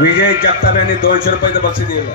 विजय जगताप यांनी 200 रुपयाचं बक्षीस दिलं।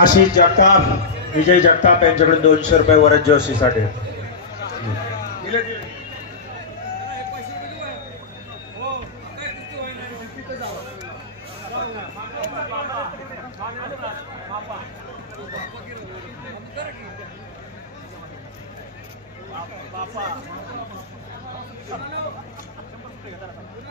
आशिष जगताप, विजय जगताप यांच्याकडे 200 रुपये वरद जोशीसाठी।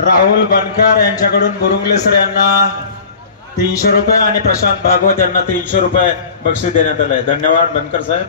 राहुल बनकर यांच्याकडून बुरुंगले सर यांना 300 रुपये आणि प्रशांत भागवत यांना 300 रुपये बक्षीस देण्यात आले। धन्यवाद बनकर साहेब।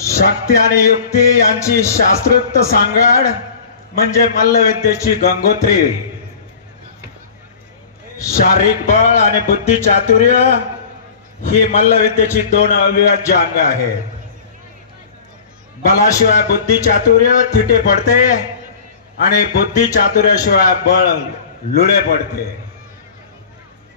शक्ती आणि युक्ती यांची शास्त्रोक्त सांगड म्हणजे मल्लविद्येची गंगोत्री। शारीरिक बळ आणि बुद्धी चातुर्य ही मल्लविद्येची 2 अविभाज्य अंग आहेत। बलाशिवाय बुद्धी चातुर्य थिटे पडते आणि बुद्धी चातुर्याशिवाय बळ लुळे पडते।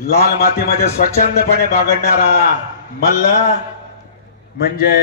लाल मातीमध्ये स्वच्छंदपणे बागडणारा मल्ल म्हणजे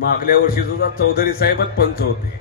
मागल्या वर्षी सुद्धा चौधरी साहेबच पंच होते।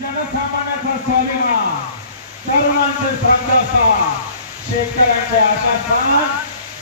जनसामान्याचा स्वाभिमान, तरुणांचे संघर्ष, शेतकऱ्यांचे आशास्थान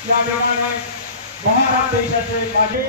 या ठिकाणी भारत देशाचे माजी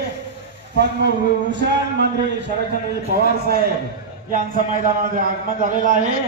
पद्मभूषण मंत्री शरदचंद्र पवार साहेब यांचं मैदानामध्ये आगमन झालेलं आहे।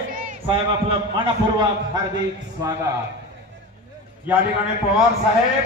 साहेब आपलं मनपूर्वक हार्दिक स्वागत। या ठिकाणी पवार साहेब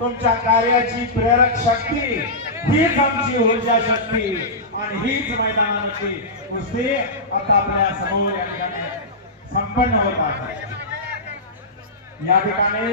तुमच्या कार्याची प्रेरक शक्ती हीच आमची ऊर्जा शक्ती आणि हीच मैदानाची कुस्ती आता आपल्या समोर या ठिकाणी संपन्न होत आहे। या ठिकाणी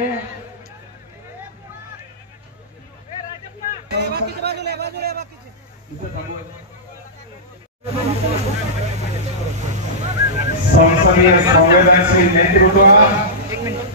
संसदीय संवेदनशील नेतृत्व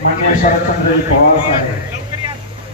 माननीय शरदचंद्र पवार साहेब,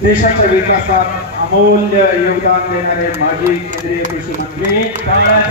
देशाच्या विकासात अमूल्य योगदान देणारे माजी केंद्रीय कृषी मंत्री, स्वागत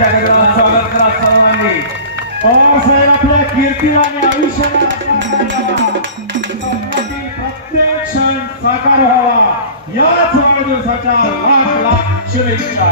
करा सर्वांनी। पवार साहेब आपल्या कीर्तीने आयुष्याला प्रत्येक क्षण साकार व्हावा याच वाढदिवसाच्या लाख लाख शुभेच्छा।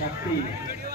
शक्ती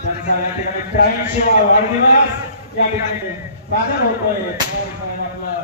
त्यांचा या ठिकाणी 83वा वाढदिवस या ठिकाणी सादर होतोय। पवार साहेब आपलं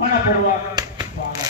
मनपूर्वक स्वागत।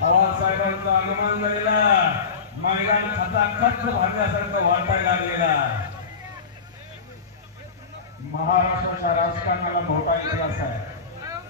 पवार साहेबांचं आगमन झालेलं मैदान खचाखच भरण्यासारखं वाटायला लागलेला। महाराष्ट्राच्या राजकारणाला मोठा इतिहास आहे।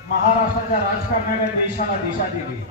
महाराष्ट्राच्या राजकारणाने देशाला दिशा दिली।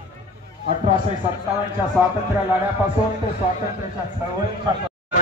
1857च्या स्वातंत्र्य लढ्यापासून ते स्वातंत्र्याच्या चळवळीच्या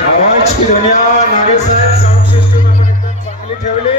आवाज की दुनिया नागेसाहेब साऊंड सिस्टम आपण एकदम चांगली ठेवली।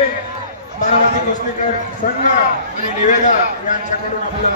बारामती कुस्तीकर संघ आणि निवेदा यांच्याकडून आपलं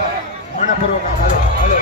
मनपूर्वक हॅलो हॅलो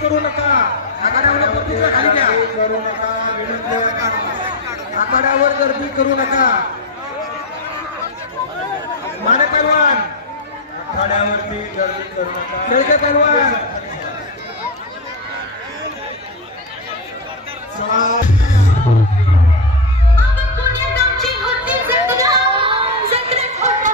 करू नका आखाड्यावर गर्दी खाली घ्या करू नका आखाड्यावर गर्दी करू नका माने पैलवान आखाड्यावरती गर्दी करू नका खेळके पैलवान